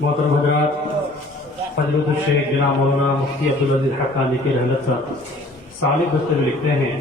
محترم حضرات، فضیلت الشیخ جناب مولانا مفتی عبدالعزیز حقانی کی رحمت سے صالح دستور لکھتے ہیں،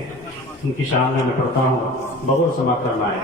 ان کی شان میں پڑھتا ہوں، بغور سماعت کرنا ہے۔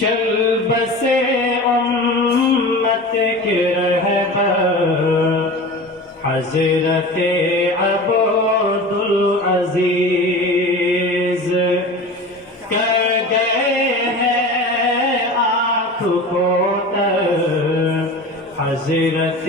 چل بسے امت کے رہبر حضرت عبدالعزیز کر گئے ہیں آنکھ کو تر، حضرت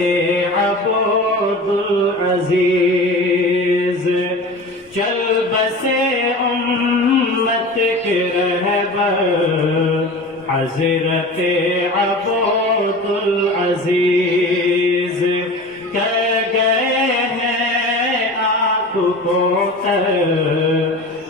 عبدالعزیز چل بسے امت کے رہبر حضرت عبدالعزیز کر گئے ہیں آنکھ کو تر،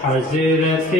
حضرت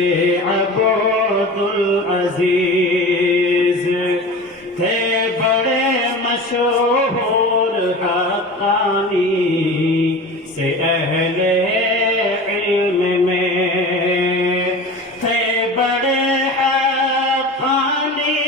عبدالعزیز تھے بڑے مشہور حقانی سے اہل علم میں، تھے بڑے حقانی،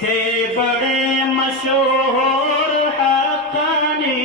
تھے بڑے مشہور حقانی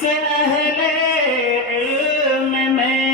سے اہل علم میں،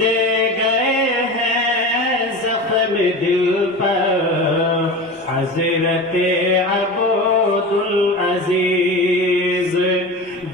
دے گئے ہیں زخم دل پر حضرت عبدالعزیز،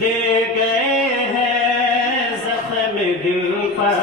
دے گئے ہیں زخم دل پر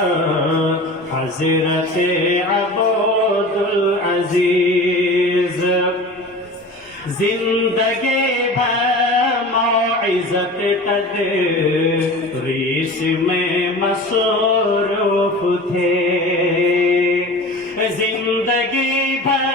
حضرت عبدالعزیز، زندگی بھر موعظت تدریس میں مصروف تھے، زندگی بھر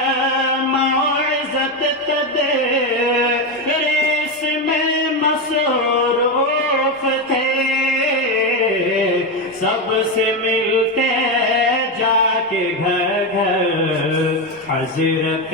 موعظت تدریس میں مصروف تھے، سب سے ملتے جا کے گھر گھر حضرت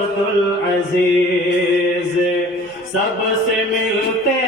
عبدالعزیز، سب سے ملتے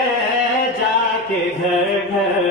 جا کے گھر گھر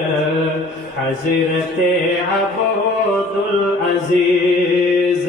حضرت عبدالعزیز،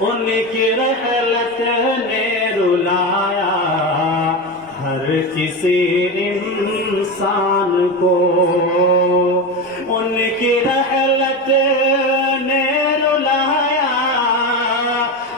ان کی رحلت نے رلایا ہر کسی انسان کو، ان کی رحلت نے رلایا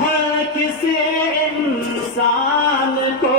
ہر کسی انسان کو،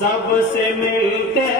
سب سے ملتے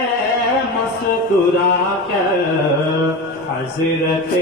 مسکرا کر حضرت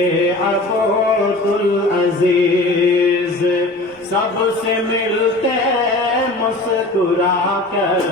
عبدالعزیز، سب سے ملتے مسکرا کر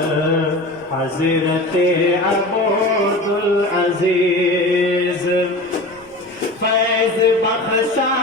حضرت عبدالعزیز، فیض بخشا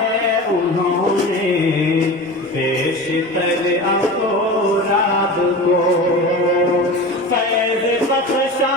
ہے انہوں نے بیشتر افراد کو، فیض بخشا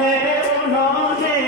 ہے انہوں نے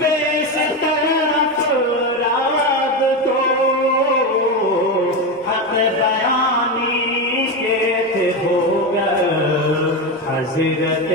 بیشتر افراد کو، حق بیانی کے تھے ہو گئے حضرت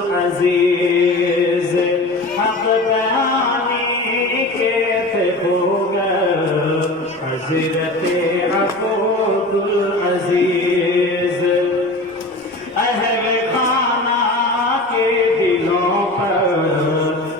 عبدالعزیز، حق بیانی کے تھے ہو گئے حضرت عبدالعزیز، اہل خانہ کے دلوں پر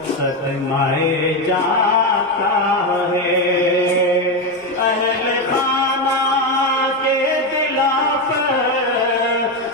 صدمہ جاتا ہے، اہل خانہ کے دلوں پر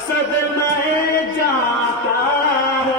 صدمہ جاتا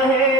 ہے،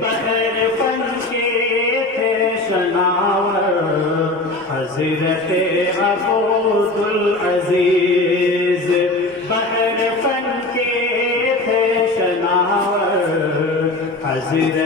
بحر فن کے تھے شناور حضرت عبدالعزیز، بحر فن کے تھے شناور حضرت